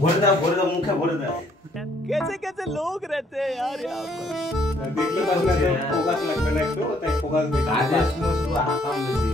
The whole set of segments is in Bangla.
भर दो मुखे भर दो। कैसे कैसे लोग रहते हैं यार यहाँ पर। देखिए बस ना फोकस लगবে না একটু তাই ফোকাস বেশি কাজে শুধু আকাম বেশি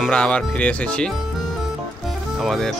আমরা আবার ফিরে এসেছি আমাদের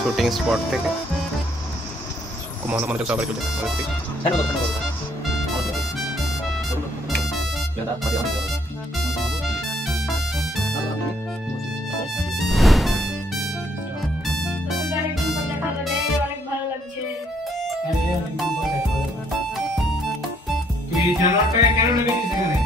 শুটিং স্পট থেকে। মনোযোগ সহকারে চলছে তুই জানোটা কেন লেগেছিস এখানে?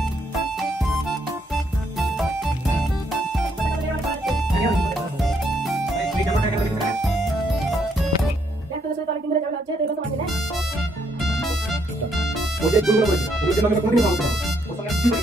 मुझे गुरु बोले मुझे मैं कोई नहीं बोलता वो संग क्यों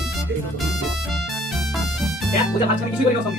क्या मुझे बात करने किसी को नहीं समझ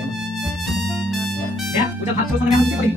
क्या मुझे बात करने हम किसी को नहीं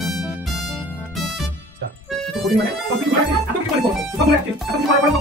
तो कोई मैंने सब कुछ मारे आप कुछ बोलो सब बोले आप कुछ मारे बोलो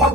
बात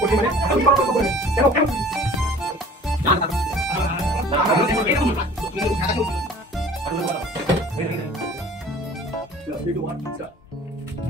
कोई मैंने आप कुछ बोलो बोलो क्या क्या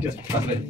Just ready?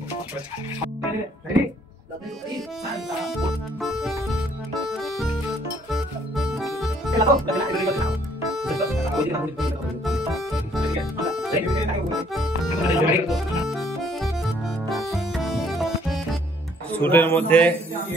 শুটের মধ্যে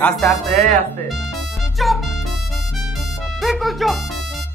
আস্তে আস্তে আস্তে চুপ বিলকুল চুপ।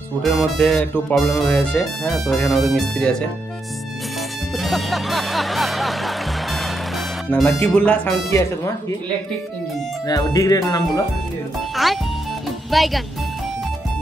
শুটের মধ্যে একটু প্রবলেম হয়েছে। হ্যাঁ, তো এখানে আমাদের মিস্ত্রি আছে। না না কি বললা? সাউন্ড কি আছে তোমার? কি ইলেকট্রিক ইঞ্জিনিয়ার না ডিগ্রির নাম বলো। আর বাইগান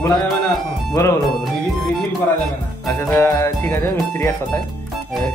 বলা যাবে না এখন। বলো বলো বলো। রিভিল করা যাবে না। আচ্ছা ঠিক আছে, মিস্ত্রি আর কথায়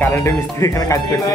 কারেন্টের মিস্ত্রি এখানে কাজ করছে।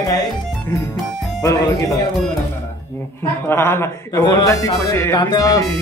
বলো বলো কি বলবেন আপনারা? না ওটা ঠিক আছে,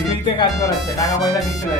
ফ্রিতে কাজ করাচ্ছে, টাকা পয়সা দিচ্ছে না।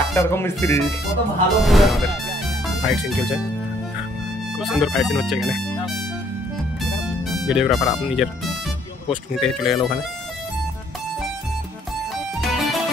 একটা রকম মিস্ত্রি। কত ভালো আমাদের ফাইট সিন চলছে, খুব সুন্দর ফাইট সিন হচ্ছে এখানে। ভিডিওগ্রাফার আপনি নিজের পোস্ট নিতে চলে গেল ওখানে।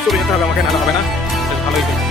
চলে যেতে হবে আমাকে, নাহলে হবে না। বেশ ভালোই চলছে।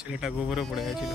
ছেলেটা গোবরে পড়ে গেছিল।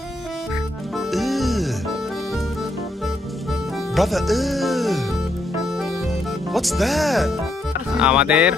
Brother, what's that? আমাদের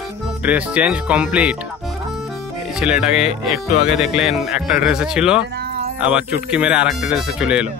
ড্রেস চেঞ্জ কমপ্লিট। এই ছেলেটাকে একটু আগে দেখলেন একটা ড্রেসে ছিল, আবার চুটকি মেরে আর একটা ড্রেসে চলে এলো।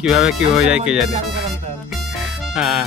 কিভাবে কি হয়ে যায় কে জানে। হ্যাঁ,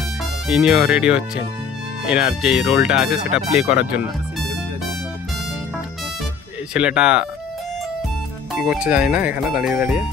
ইনিও রেডি হচ্ছেন এনার যে রোলটা আছে সেটা প্লে করার জন্য। এই ছেলেটা কি করছে জানি না, এখানে দাঁড়িয়ে দাঁড়িয়ে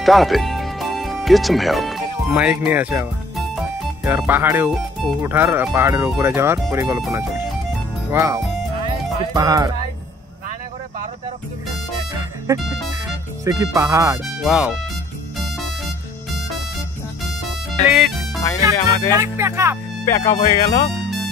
Stop it. Get some help. Mike নিয়ে আছে আবার। এবার পাহাড়ে ওঠার, পাহাড়ের উপরে যাওয়ার পরিকল্পনা চলছে। ওয়াও, কি পাহাড়! সে কি পাহাড়! ওয়াও, ফাইনালি আমাদের প্যাক আপ হয়ে গেল,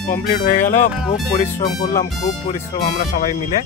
কমপ্লিট হয়ে গেল। খুব পরিশ্রম করলাম, খুব পরিশ্রম আমরা সবাই মিলে।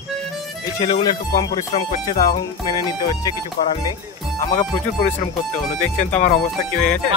এই ছেলেগুলো একটু কম পরিশ্রম করছে, তাও মেনে নিতে হচ্ছে, কিছু করার নেই। আমাকে প্রচুর পরিশ্রম করতে হলো। দেখছেন তো আমার অবস্থা কি হয়ে গেছে।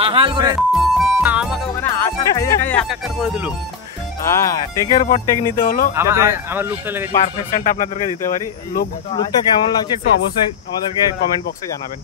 আমাকে ওখানে আশা খাইয়ে খাইয়ে একাকার করে দিল। হ্যাঁ, টেকের পর টেক নিতে হলো, আমার লুকটা লেগেছে, পারফেকশনটা আপনাদেরকে দিতে পারি। লুকটা কেমন লাগছে একটু অবশ্যই আমাদেরকে কমেন্ট বক্সে জানাবেন।